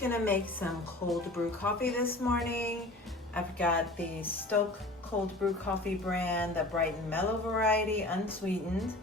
just gonna make some cold brew coffee this morning. I've got the Stoke cold brew coffee brand, the bright and mellow variety, unsweetened,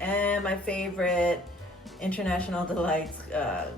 and my favorite International Delights,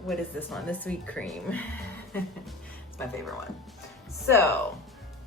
what is this one? The sweet cream. It's my favorite one. So,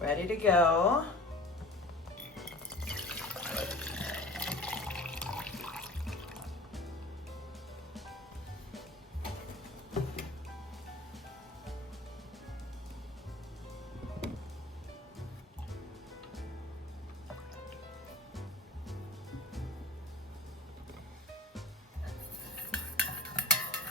ready to go.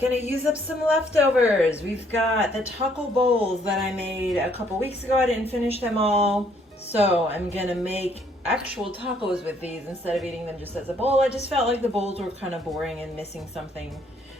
Gonna use up some leftovers. We've got the taco bowls that I made a couple weeks ago. I didn't finish them all, so I'm gonna make actual tacos with these instead of eating them just as a bowl. I just felt like the bowls were kind of boring and missing something.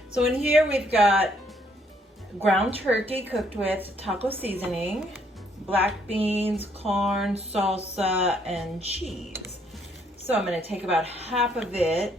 So in here we've got ground turkey cooked with taco seasoning, black beans, corn, salsa, and cheese. So I'm gonna take about half of it,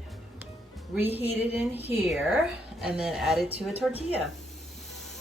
reheat it in here, and then add it to a tortilla.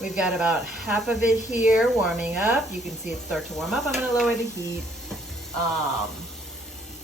We've got about half of it here warming up. You can see it start to warm up. I'm gonna lower the heat.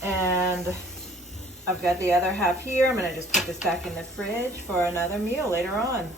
And I've got the other half here. I'm gonna just put this back in the fridge for another meal later on.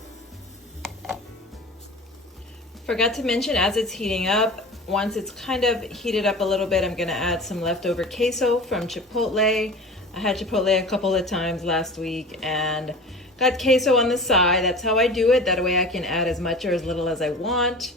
Forgot to mention, as it's heating up, once it's kind of heated up a little bit, I'm gonna add some leftover queso from Chipotle. I had Chipotle a couple of times last week and got queso on the side. That's how I do it. That way I can add as much or as little as I want.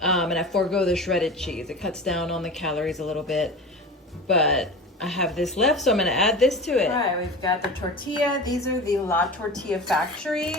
And I forego the shredded cheese. It cuts down on the calories a little bit. But I have this left, so I'm gonna add this to it. All right, we've got the tortilla. These are the La Tortilla Factory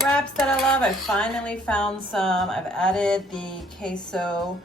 wraps that I love. I finally found some. I've added the queso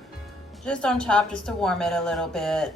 just on top just to warm it a little bit.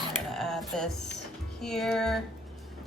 I'm gonna add this here.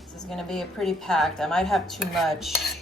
This is gonna be a pretty packed. I might have too much.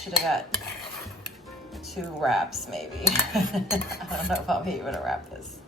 Should have got 2 wraps maybe. I don't know if I'll be able to wrap this.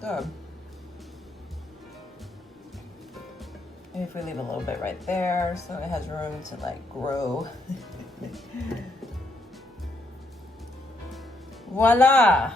Good. Maybe if we leave a little bit right there so it has room to like grow. Voila!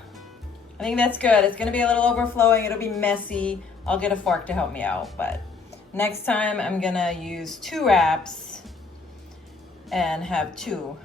I think that's good. It's gonna be a little overflowing. It'll be messy. I'll get a fork to help me out, but next time I'm gonna use 2 wraps and have 2.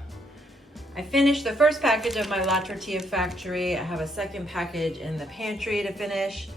I finished the first package of my La Tortilla Factory. I have a second package in the pantry to finish.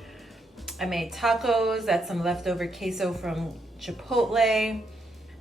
I made tacos. That's some leftover queso from Chipotle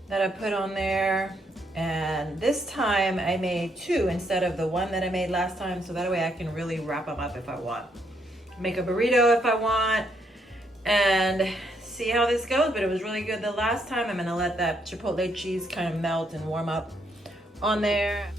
that I put on there. And this time I made 2 instead of the 1 that I made last time, so that way I can really wrap them up if I want. Make a burrito if I want, and see how this goes. But it was really good the last time. I'm gonna let that Chipotle cheese kind of melt and warm up on there.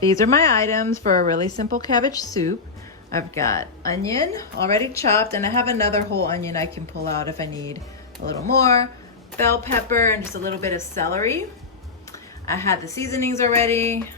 These are my items for a really simple cabbage soup. I've got onion already chopped, and I have another whole onion I can pull out if I need a little more. Bell pepper and just a little bit of celery. I had the seasonings already.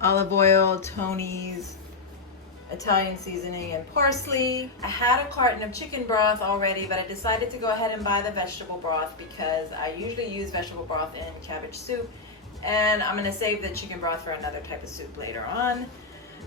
Olive oil, Tony's, Italian seasoning, and parsley. I had a carton of chicken broth already, but I decided to go ahead and buy the vegetable broth because I usually use vegetable broth in cabbage soup. And I'm gonna save the chicken broth for another type of soup later on.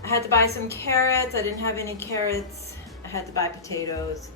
I had to buy some carrots. I didn't have any carrots. I had to buy potatoes,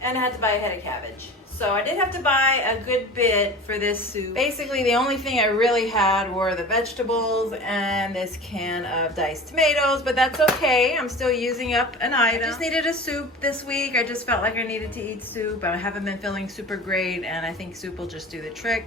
and I had to buy a head of cabbage. So I did have to buy a good bit for this soup. Basically, the only thing I really had were the vegetables and this can of diced tomatoes, but that's okay. I'm still using up an item. I just needed a soup this week. I just felt like I needed to eat soup. I haven't been feeling super great, and I think soup will just do the trick.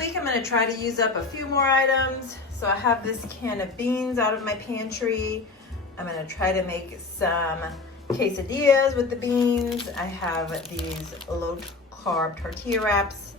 week I'm gonna try to use up a few more items. So I have this can of beans out of my pantry. I'm gonna try to make some quesadillas with the beans. I have these low carb tortilla wraps.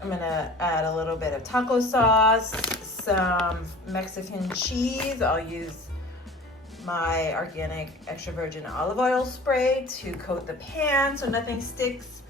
I'm gonna add a little bit of taco sauce, some Mexican cheese. I'll use my organic extra virgin olive oil spray to coat the pan so nothing sticks.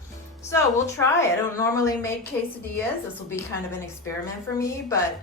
So we'll try. I don't normally make quesadillas. This will be kind of an experiment for me, but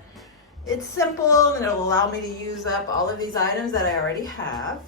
it's simple and it'll allow me to use up all of these items that I already have.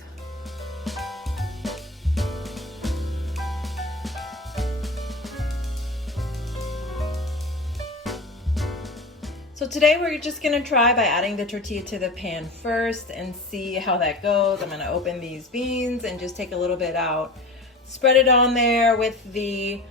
So today we're just gonna try by adding the tortilla to the pan first and see how that goes. I'm gonna open these beans and just take a little bit out, spread it on there with the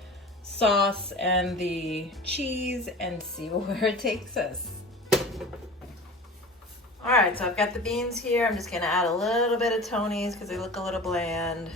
sauce and the cheese and see where it takes us. All right, so I've got the beans here. I'm just gonna add a little bit of Tony's because they look a little bland.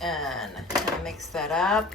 And kind of mix that up.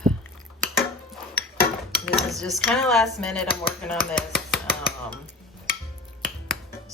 This is just kind of last minute. I'm working on this.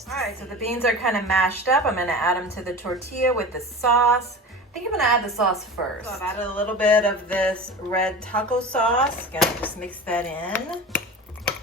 All right, so the beans are kind of mashed up. I'm gonna add them to the tortilla with the sauce. I think I'm gonna add the sauce first. So I've added a little bit of this red taco sauce. Gonna just mix that in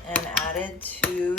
and add it to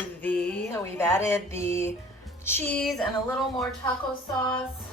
so we've added the cheese and a little more taco sauce.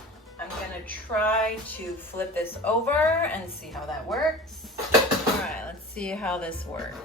I'm gonna try to flip this over and see how that works. All right, let's see how this works.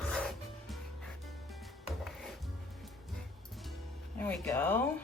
There we go.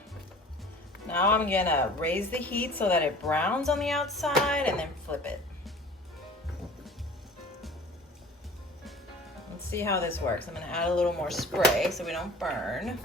Now I'm gonna raise the heat so that it browns on the outside and then flip it. Let's see how this works. I'm gonna add a little more spray so we don't burn.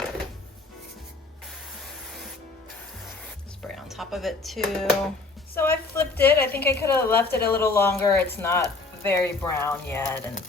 Spray on top of it too. So I flipped it. I think I could have left it a little longer. It's not very brown yet. And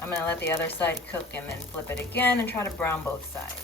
I'm gonna let the other side cook and then flip it again and try to brown both sides.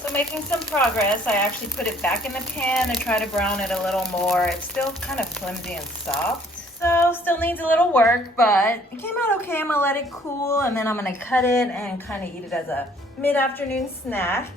So making some progress. I actually put it back in the pan and try to brown it a little more. It's still kind of flimsy and soft. So still needs a little work, but it came out okay. I'm gonna let it cool and then I'm gonna cut it and kind of eat it as a mid-afternoon snack.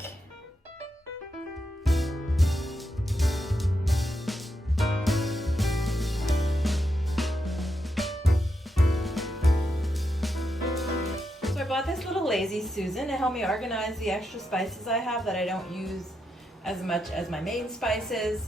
I bought this little Lazy Susan to help me organize the extra spices I have that I don't use as much as my main spices.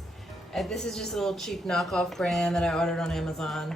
This is just a little cheap knockoff brand that I ordered on Amazon,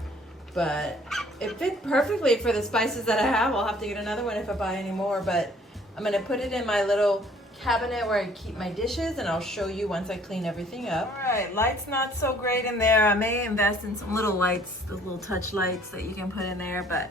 but it fit perfectly for the spices that I have. I'll have to get another one if I buy any more, but I'm gonna put it in my little cabinet where I keep my dishes and I'll show you once I clean everything up. All right, light's not so great in there. I may invest in some little lights, those little touch lights that you can put in there, but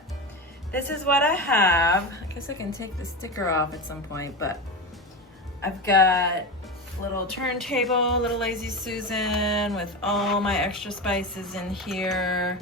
this is what I have. I guess I can take the sticker off at some point, but I've got a little turntable, little Lazy Susan with all my extra spices in here.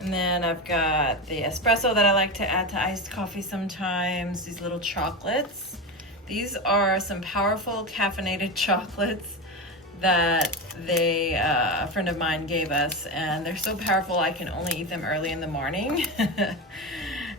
And then I've got the espresso that I like to add to iced coffee sometimes, these little chocolates. These are some powerful caffeinated chocolates that a friend of mine gave us, and they're so powerful I can only eat them early in the morning.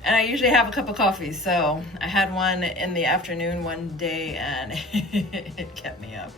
And I usually have a cup of coffee, so I had one in the afternoon one day and it kept me up.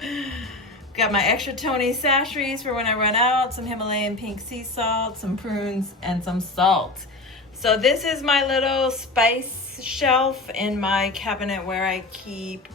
Got my extra Tony sachets for when I run out, some Himalayan pink sea salt, some prunes, and some salt. So this is my little spice shelf in my cabinet where I keep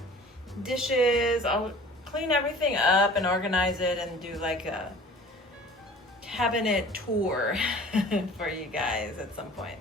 dishes. I'll clean everything up and organize it and do like a cabinet tour for you guys at some point.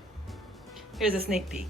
Here's a sneak peek.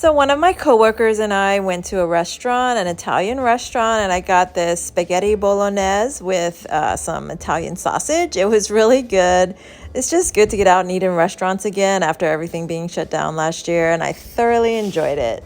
So one of my coworkers and I went to a restaurant, an Italian restaurant, and I got this spaghetti bolognese with some Italian sausage. It was really good. It's just good to get out and eat in restaurants again after everything being shut down last year, and I thoroughly enjoyed it.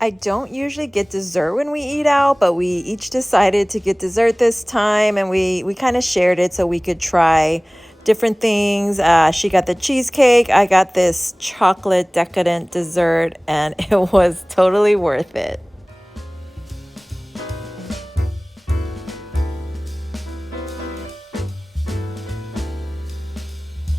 I don't usually get dessert when we eat out, but we each decided to get dessert this time, and we kind of shared it so we could try different things. She got the cheesecake, I got this chocolate decadent dessert, and it was totally worth it.